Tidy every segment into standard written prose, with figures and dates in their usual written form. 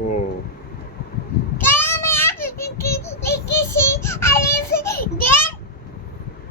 হুম।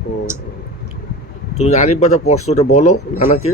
হুম। তুমি আলিফ বাতা পড়ছো, ওটা বলো নানাকে,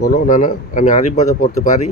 বলো নানা আমি আলিফ বাতা পড়তে পারি,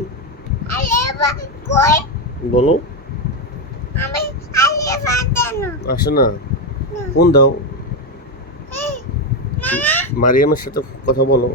বলো। আসে না, ফোন দাও, মারিয়ামের সাথে কথা বলো।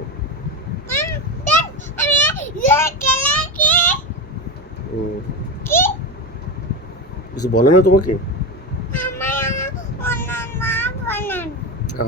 হুম। কিছু বলে না তোমাকে?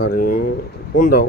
আরে ফোন দাও।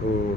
হুম।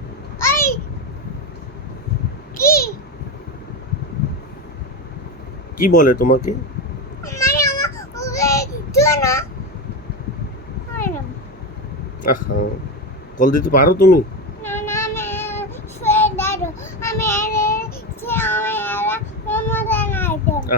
কি বলে তোমাকে? আহা, কল দিতে পারো তুমি?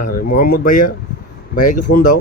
আরে মোহাম্মদ ভাইয়া, ভাইয়াকে ফোন দাও।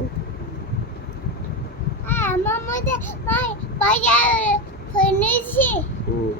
হুম।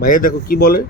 ভাইয়া দেখো কি বলে।